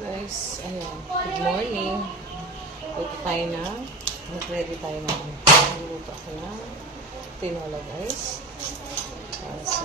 Guys, ayan. Good morning. Luto tayo na. Nag-ready tayo na. Nagluto ako na tinola, guys. Para sa...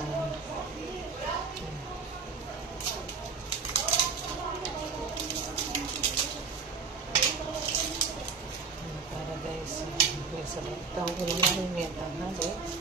para guys, may sarap. Tawag ko naman yung meta na, guys.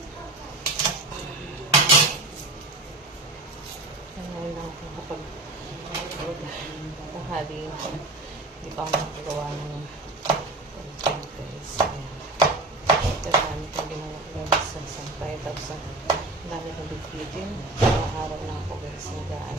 Ano lang kapag tanghali, hindi pa ako nakagawa ng guys. Karami kong ginawa guys sa sampay. Tapos ang dami kong bigbitin. Araw na ako guys nagaan.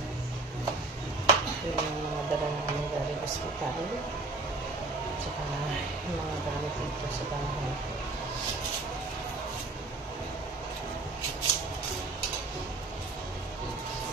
Yun yung mga dala namin galing hospital. Tsaka yung mga gamit dito sa bahay.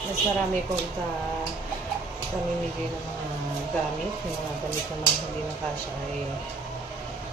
Mas marami kong pamimigay ng mga gamit. Yung mga gamit naman hindi na kasya ay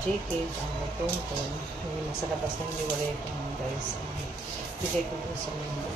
jacket, ang tonton. Yung nasa labas na hindi wala itong guys. Bigay ko po sa mga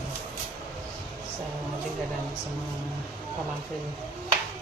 sa binggalan sa mga pamangkin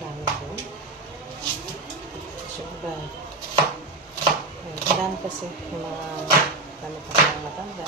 namin doon. So, ba? Ang dami kasi yung mga gamit ng mga matanda.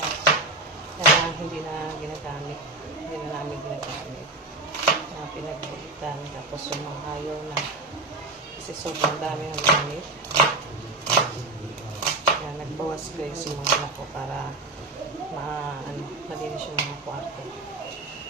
Kaya hindi na ginagamit. Hindi na namin ginagamit. Mga pinagbulitan. Tapos yung mga ayaw na. Kasi sobrang dami ng gamit. Kaya nagbawas guys yung mga anak ko para malinis yung mga kwarto.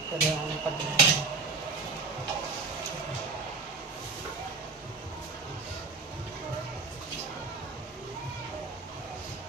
Kaya ang pagdala.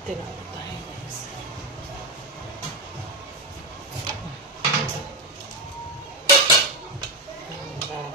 Tinalo tayo guys.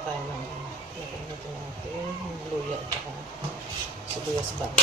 Tayo lang nakainito natin yung luya at saka sibuyas bawang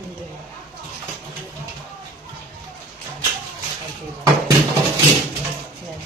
and then konti lang yan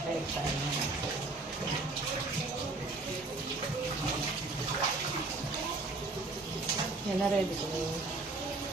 tayo tayo yan na ready ko yung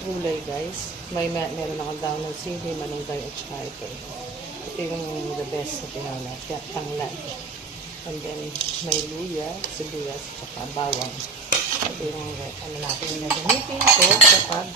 gulay guys. Meron akong download sili, malunggay at saka ito yung the best sa tinola, tanglad. And then, may luya, sibuyas, saka bawang. Ito yung ano natin na gamitin ito kapag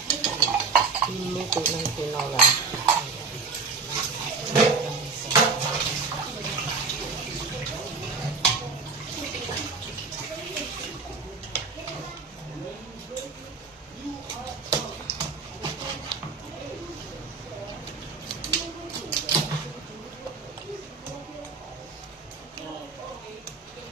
luto ng tinola.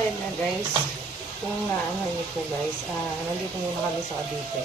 Ayun na guys, kung naano nyo po guys, nandito muna kami sa Cavite.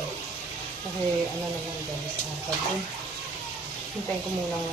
Kasi ano naman guys, sabi, hintayin ko munang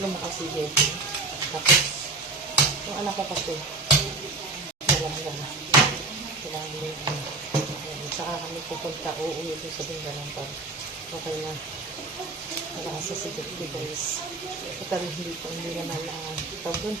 lumakas si Jetty. Tapos, yung anak ko kasi, wala. Kailangan mo yung saka kami pupunta, uuwi doon sa Bingalan pag okay na. Nakasa si Jetty guys. At hindi naman tawag doon.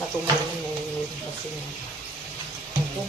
Natumulan na yung kasi nga. Okay.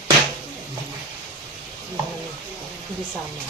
Hindi sama.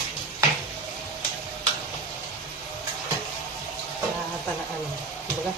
Diba?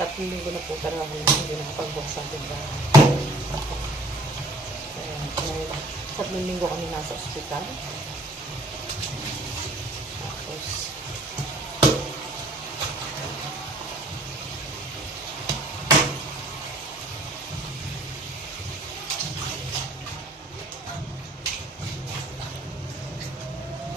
3 linggo na po talaga hindi nakapag-buksan diba? Kaya 3 linggo kami nasa ospital. Tapos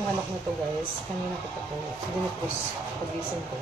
Itong manok na to guys, kanina ko pa ito, dinipros, pag-gising ko,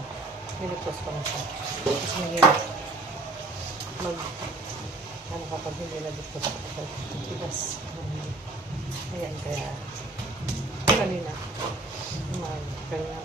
dinipros ko na siya. Tapos mahirap ano kapag hindi na dipros ko ito, tigas. Ayan, kaya kanina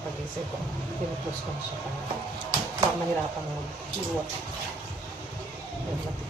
pag-gising ko, dinipros ko na siya para mahirapan mag-iwat. Ayan, mati.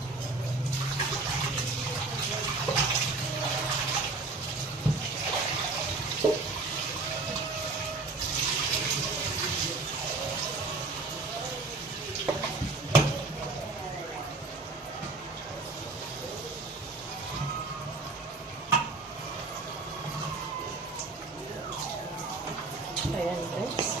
Ayan guys,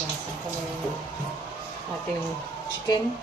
basan ko na yung ating chicken.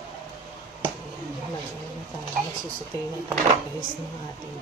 Magsusutay na tayo guys ng ating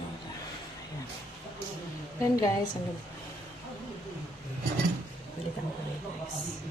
oras. Ayan. Then guys, balikan ko rin guys.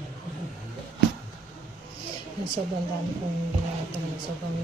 Sobrang dami kong ginagawa, sobrang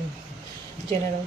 general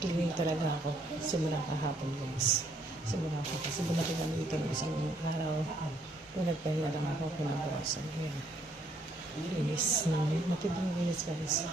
cleaning talaga ako simula kahapon guys. Simula ko kasi bumati kami dito ng isang araw. Kung nagpahinga lang ako, pinabawasan. Ayan. Linis na. Matinding linis guys.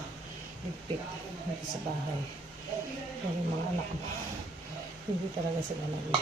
Ligpit. Dito sa bahay. Pero yung mga anak ko, hindi talaga sila naging.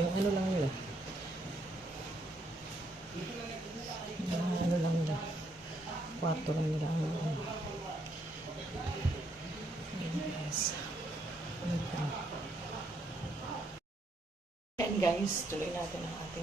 Yung ano lang nila. Ano lang nila. Kwarto lang nila. Ayan guys. And guys, tuloy natin ang ating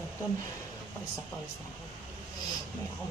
taton. Pawis na ako. May ako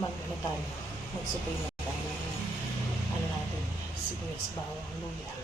mag-ano tayo. Magsupay na tayo. Ano natin, sibuyas, bawang, luya.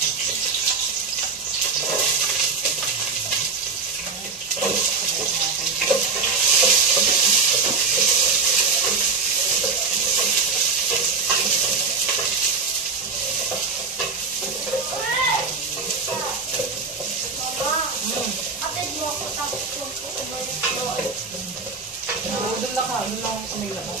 Doon lang ako sa may loob.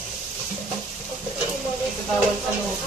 Ito bawal sa loob.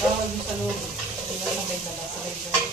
Bawal yung sa loob. Ito sa may loob. Sa may loob.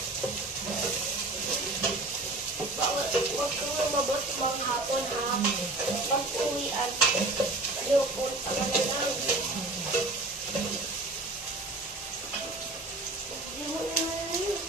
Huwag kang lumabas mga hapon ha. Pag-uwian. Ayokon pa na lang. Hindi mo naman yun.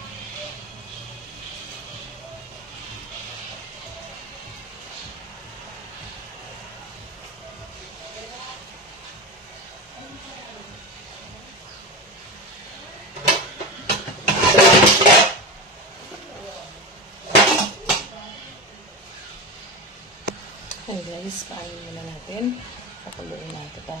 guys, kainin muna natin. Pakuluin natin pa.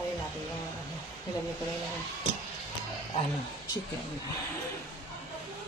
Kainin natin yung nilagay ko rin yung chicken.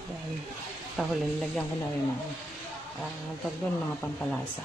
Dahil pakulin, lagyan ko na rin ng tawag doon, mga pampalasa.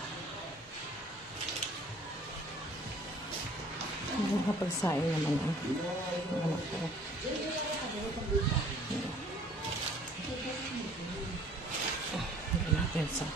Nakapagsain naman ang anak ko. Lagyan natin sa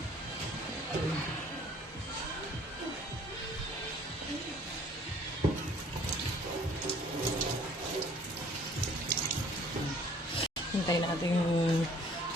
hintay natin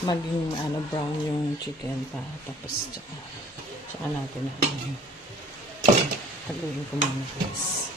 maging brown yung chicken pa, tapos tsaka natin haluin ko muna guys.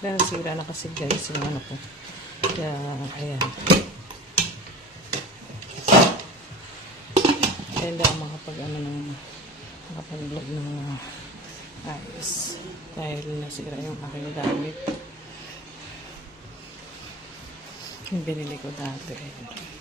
Pero sira na kasi guys yung ko, kaya ayan, kaya hindi ako makapag-vlog ng ayos dahil nasira yung aking gamit. Yung binili ko dati.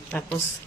Tapos,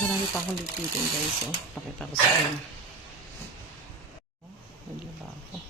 marami pa akong lipitin guys. Pakita ko sa inyo. Naglaba ako.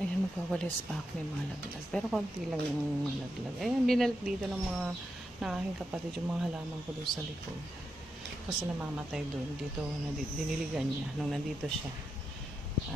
Ayan, magwawalis pa ako ng mga laglag. Pero konti lang yung mga laglag. Ayan, binalik dito ng mga aking kapatid yung mga halaman ko doon sa likod. Kasi namamatay doon. Dito, diniligan niya. Nung nandito siya.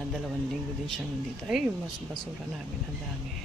2 linggo din siya nandito. Ay, mas basura namin. Ang dami.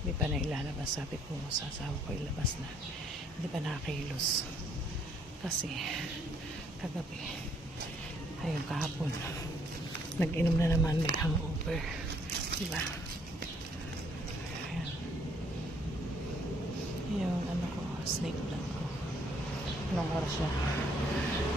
Hindi pa na ilalabas. Sabi ko sa asawa ko ilabas na. Hindi pa nakakilos. Kasi kagabi, ayun kahapon, nag-inom na naman, may hangover. Diba? Ayan. Yung snake lang ko. Anong oras siya?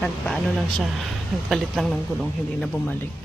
Nagpaano lang siya. Nagpalit lang ng gulong. Hindi na bumalik.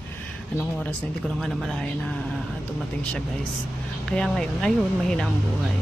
Anong oras na, hindi ko na nga namalaya na dumating siya guys. Kaya ngayon, ayun, mahina ang buhay.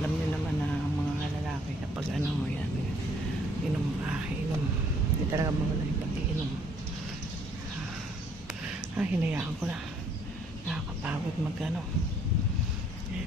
Alam niyo naman na mga lalaki kapag yan, inom. Hindi talaga mawala yung pag-iinom. Hinayaan ko na. Nakakapagod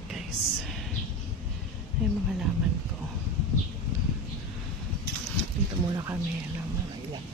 guys. Ay, mga laman ko. Dito muna kami ng mga ilan.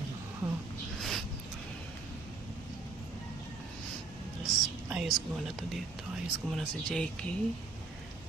Ayos ko muna to dito. Ayos ko muna si JK.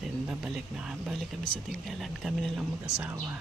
Then balik kami sa tinggalan. Kami na lang mag-asawa.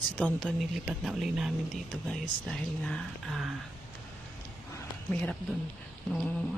Si Tonton nilipat na uli namin dito guys. Dahil nga may hirap dun. Nung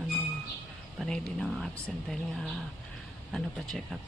panay din ang absent. Dahil nga pa-check up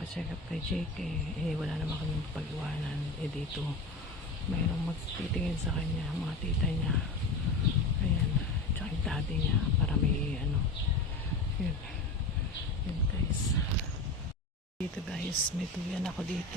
kay JK. Wala naman kami pag-iwanan. Dito mayroong magtitingin sa kanya. Mga tita niya. Ayan. Tsaka yung daddy niya. Para may Yun guys. Dito guys, may tuyan ako dito.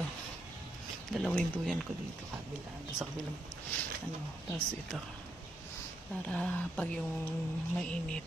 2 tuyan ko dito. Kabila. Sa kabilang tapos ito. Para pag yung mainit,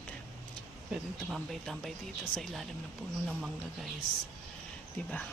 pwedeng tumambay-tambay dito sa ilalim ng puno ng mangga guys. Diba?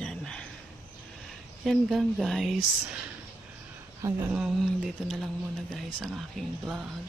Yan. Yan gang guys. Hanggang dito na lang muna guys ang aking vlog.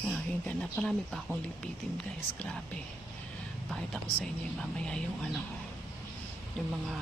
Ang aking ganap. Marami pa akong lipitin guys. Grabe. Pakita ko sa inyo mamaya yung yung mga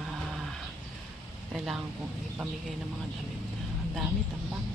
kailangan kong ipamigay ng mga damit. Ang dami, tambak.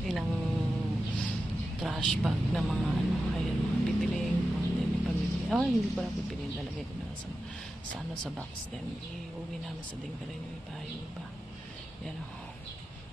Ilang trash bag na mga ayan, mga pipiliin ko. Then ipamigay. Hindi ko lang pipiliin. Lalagay ko na lang sa box. Then iuwi namin sa dinggalan yung iba. Yan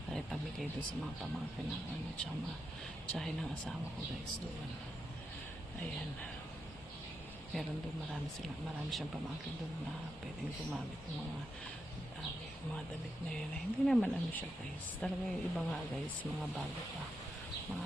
para ipamigay doon sa mga pamangkin ng tsahin ng asawa ko guys doon. Ayan. Meron doon marami siyang pamangkin doon na pwedeng gumamit ng mga damit na yun. Hindi naman siya guys. Talaga yung iba nga guys, mga bago pa.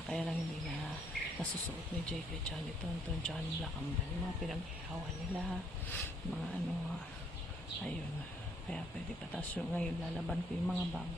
Kaya lang hindi na nasusuot ni JK tsaka ni Tonton tsaka ni Lakambal. Yung mga pinag-ihawan nila. Mga ayun. Kaya pwede pa. Tapos ngayon lalaban ko yung mga bag.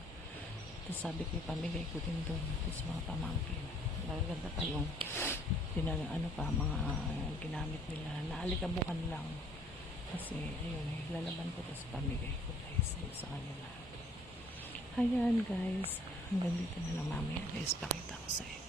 Tapos sabi ko ipamigay ko din doon. Tapos mga pamangkin. Ganda pa yung mga ginamit nila. Naalikabukan lang. Kasi ayun lalaban ko tapos pamigay ko guys doon sa kanila. Ayan guys. Hanggang dito na lang mamaya guys. Pakita ko sa inyo.